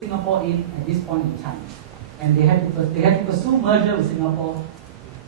Singapore in at this point in time, and they had to pursue merger with Singapore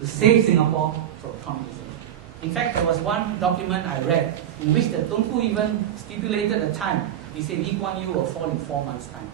to save Singapore from communism. In fact, there was one document I read in which the Tunku even stipulated a time. He said Lee Kuan Yew will fall in 4 months' time.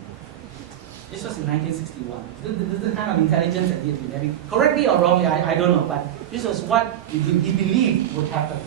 This was in 1961. This is the kind of intelligence that he had been having. Correctly or wrongly, I don't know, but this was what he believed would happen.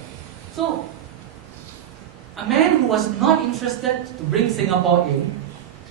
So, a man who was not interested to bring Singapore in,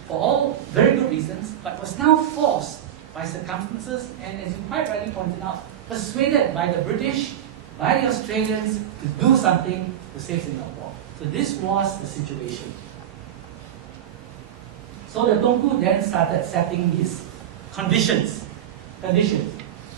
for all very good reasons, but was now forced by circumstances and, as you quite rightly pointed out, persuaded by the British, by the Australians to do something to save Singapore. So this was the situation. So the Tunku then started setting his conditions.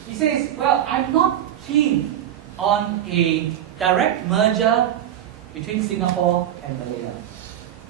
He says, well, I'm not keen on a direct merger between Singapore and Malaya.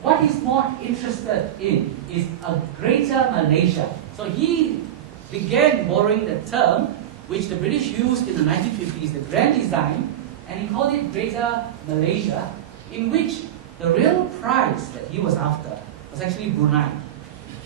What he's more interested in is a greater Malaysia. So he began borrowing the term which the British used in the 1950s, the Grand Design, and he called it Greater Malaysia, in which the real prize that he was after was actually Brunei.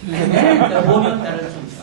And then the Borneo territories.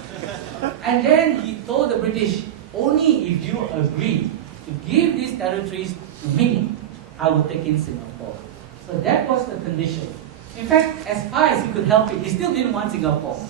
And then he told the British, only if you agree to give these territories to me, I will take in Singapore. So that was the condition. In fact, as far as he could help it, he still didn't want Singapore.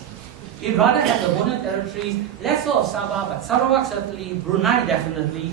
He'd rather have the Borneo territories, less so of Sabah, but Sarawak certainly, Brunei definitely.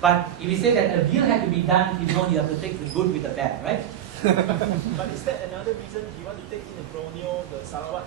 But if he said that a deal had to be done, you know you have to take the good with the bad, right? But is that another reason you want to take in the Borneo, the Sarawak,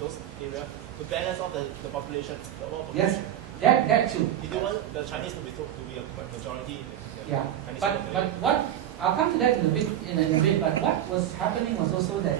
those areas, to balance out the population, the overall population? Yes, that too. You don't want the Chinese to be a majority in the yeah. Chinese But what I'll come to that in a bit. But what was happening was also that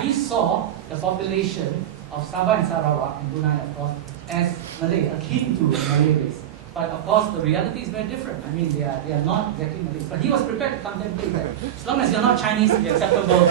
he saw the population of Sabah and Sarawak and Brunei, of course, as Malay, akin to Malay race. But of course, the reality is very different. I mean, they are not exactly Malays. But he was prepared to contemplate that. As long as you're not Chinese, it's acceptable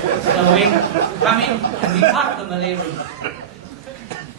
way to come in and be part of the Malay race.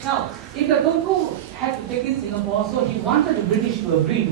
Now, if the Tunku had to take in Singapore, so he wanted the British to agree to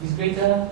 his Greater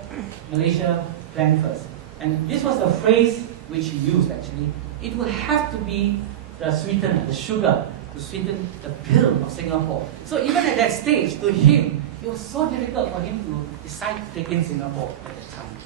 Malaysia plan first. And this was the phrase which he used actually. It will have to be the sweetener, the sugar, to sweeten the pill of Singapore. So even at that stage, to him, it was so difficult for him to decide to take in Singapore at that time.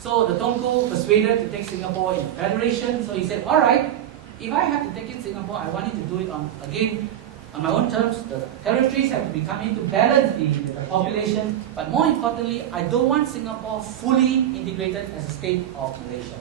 So the Tunku persuaded to take Singapore in federation. So he said, all right, if I have to take in Singapore, I want you to do it on my own terms. The territories have to be coming to balance the population. But more importantly, I don't want Singapore fully integrated as a state of Malaysia.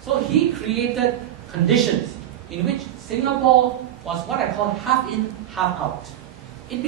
So he created conditions in which Singapore was what I call half in, half out. It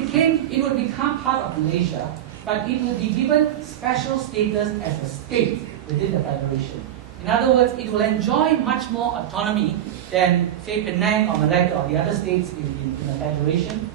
would become part of Malaysia, but it would be given special status as a state within the federation. In other words, it will enjoy much more autonomy than, say, Penang or Malacca or the other states in the federation.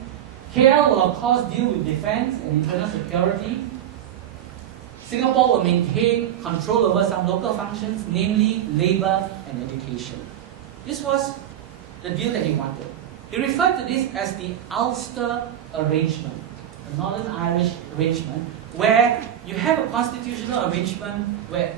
KL will, of course, deal with defense and internal security. Singapore will maintain control over some local functions, namely labor and education. This was the deal that he wanted. He referred to this as the Ulster Arrangement, the Northern Irish Arrangement, where you have a constitutional arrangement where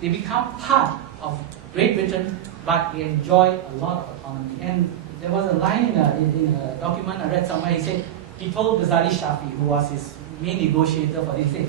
they become part of Great Britain, but they enjoy a lot of autonomy. And there was a line in a document I read somewhere. He said, he told Ghazali Shafi, who was his main negotiator for this, he said,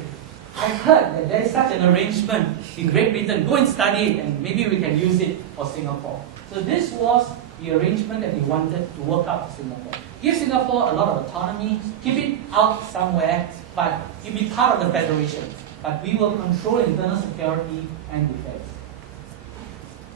I've heard that there is such an arrangement in Great Britain. Go and study it, and maybe we can use it for Singapore. So this was the arrangement that he wanted to work out for Singapore. Give Singapore a lot of autonomy, keep it out somewhere, but it be part of the federation. But we will control internal security and defense.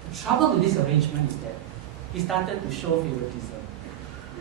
The trouble with this arrangement is that he started to show favoritism.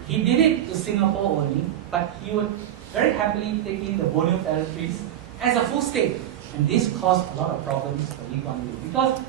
He did it to Singapore only, but he would very happily take in the Borneo territories as a full state. And this caused a lot of problems for Lee Kuan Yew. Because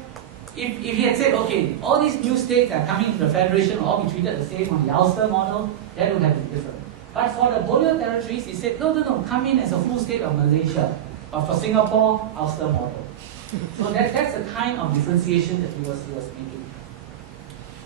if he had said, okay, all these new states that are coming into the federation will all be treated the same on the Ulster model, that would have been different. But for the Borneo territories, he said, no, come in as a full state of Malaysia. But for Singapore, Ulster model. So that's the kind of differentiation that he was making.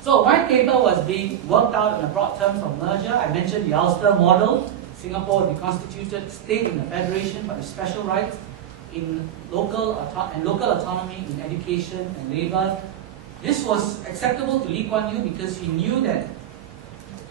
So white paper was being worked out in the broad terms of merger. I mentioned the Ulster model. Singapore would be constituted state in the federation, but with special rights in local autonomy in education and labor. This was acceptable to Lee Kuan Yew because he knew that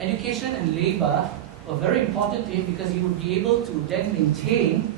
education and labor were very important to him because he would be able to then maintain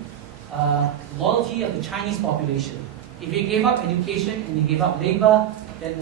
loyalty of the Chinese population. If he gave up education and he gave up labor, then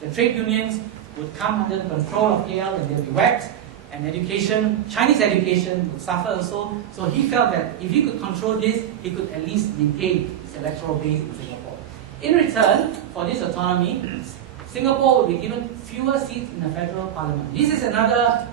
the trade unions would come under the control of AL and they'll be whacked, and education, Chinese education would suffer also. So he felt that if he could control this, he could at least maintain his electoral base in Singapore. In return for this autonomy, Singapore will be given fewer seats in the federal parliament. This is another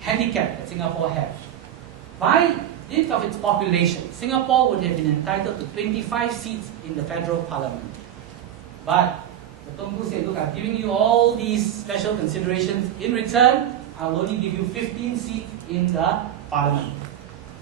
handicap that Singapore has. By dint of its population, Singapore would have been entitled to 25 seats in the federal parliament. But the Tunku said, look, I've given you all these special considerations. In return, I'll only give you 15 seats in the parliament.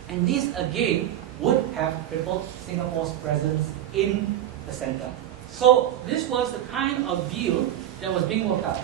And this again would have crippled Singapore's presence in the centre. So this was the kind of deal that was being worked out.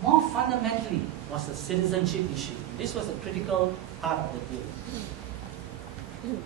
More fundamentally was the citizenship issue. This was a critical part of the deal.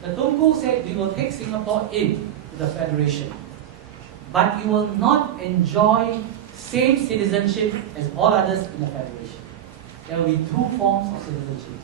The Tunku said, we will take Singapore in to the Federation, but you will not enjoy same citizenship as all others in the Federation. There will be two forms of citizenship.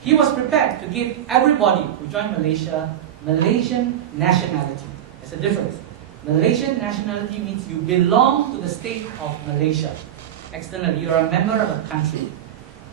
He was prepared to give everybody who joined Malaysia Malaysian nationality. There's a difference. Malaysian nationality means you belong to the state of Malaysia. Externally, you are a member of a country.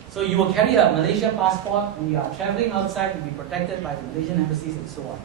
So you will carry a Malaysia passport when you are traveling outside, you'll be protected by the Malaysian embassies and so on.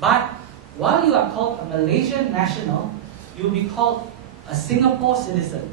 But while you are called a Malaysian national, you will be called a Singapore citizen.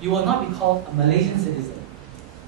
You will not be called a Malaysian citizen.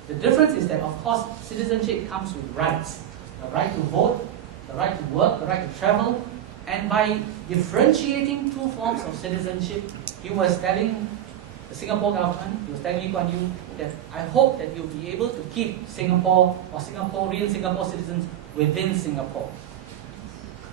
The difference is that, of course, citizenship comes with rights. The right to vote, the right to work, the right to travel. And by differentiating two forms of citizenship, he was telling the Singapore government, he was telling Lee Kuan Yew that I hope that you'll be able to keep Singapore or Singaporean Singapore citizens within Singapore.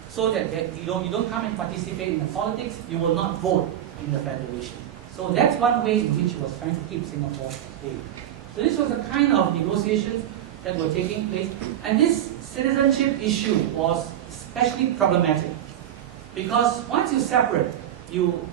So that you don't come and participate in the politics, you will not vote in the Federation. So that's one way in which he was trying to keep Singapore in. So this was the kind of negotiations that were taking place. And this citizenship issue was especially problematic because once you separate, you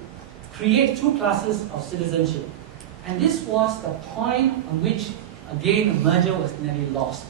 create two classes of citizenship. And this was the point on which, again, the merger was nearly lost.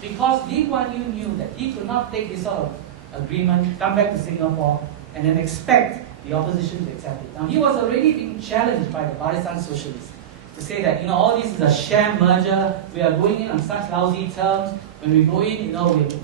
Because Lee Kuan Yew knew that he could not take this sort of agreement, come back to Singapore, and then expect the opposition to accept it. Now, he was already being challenged by the Barisan Socialists to say that, all this is a sham merger, we are going in on such lousy terms. When we go in,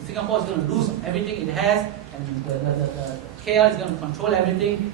Singapore is going to lose everything it has, and the KL is going to control everything.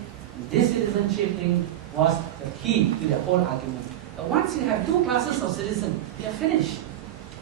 This citizenship thing was the key to the whole argument. But once you have two classes of citizens, they are finished.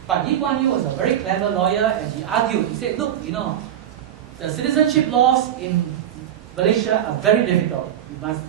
But Lee Kuan Yew was a very clever lawyer, and he argued. He said, look, the citizenship laws in Malaysia are very difficult. You must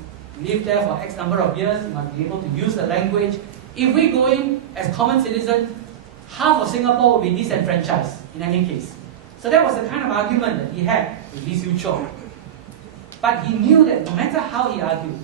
live there for X number of years, you must be able to use the language. If we go in as common citizens, half of Singapore will be disenfranchised in any case. So that was the kind of argument that he had with Lee Siew Choh. But he knew that no matter how he argued,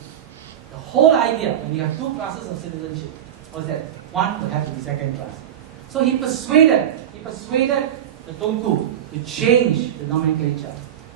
the whole idea, when you have two classes of citizenship, was that one would have to be second class. So he persuaded the Tunku to change the nomenclature.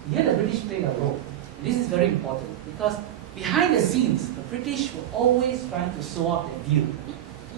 Here the British played a role. This is very important because behind the scenes, the British were always trying to sew up their deal.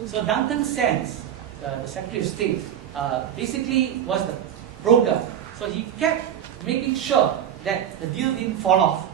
So Duncan Sands, the Secretary of State, basically was the broker. So he kept making sure that the deal didn't fall off,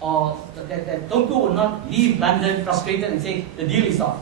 or that Tunku would not leave London frustrated and say the deal is off.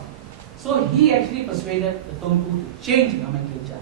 So he actually persuaded the Tunku to change the nomenclature.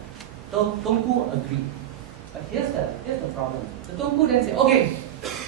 So Tunku agreed. But here's the problem. The Tunku then said, okay,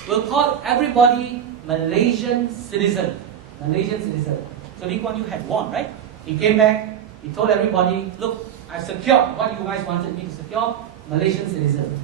we'll call everybody Malaysian citizen. Malaysian citizen. So Lee Kuan Yew had won, right? He came back, he told everybody, look, I've secured what you guys wanted me to secure, Malaysian citizen.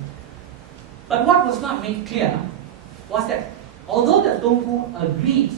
But what was not made clear was that although the Tunku agreed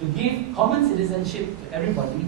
to give common citizenship to everybody,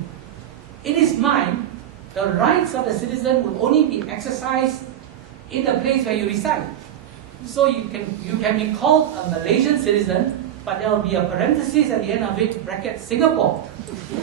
in his mind, the rights of the citizen would only be exercised in the place where you reside. So you can be called a Malaysian citizen, but there will be a parenthesis at the end of it, bracket Singapore.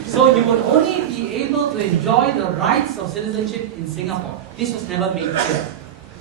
So you would only be able to enjoy the rights of citizenship in Singapore. This was never made clear.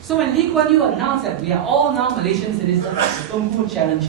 So when Lee Kuan Yew announced that we are all now Malaysian citizens, Tunku challenged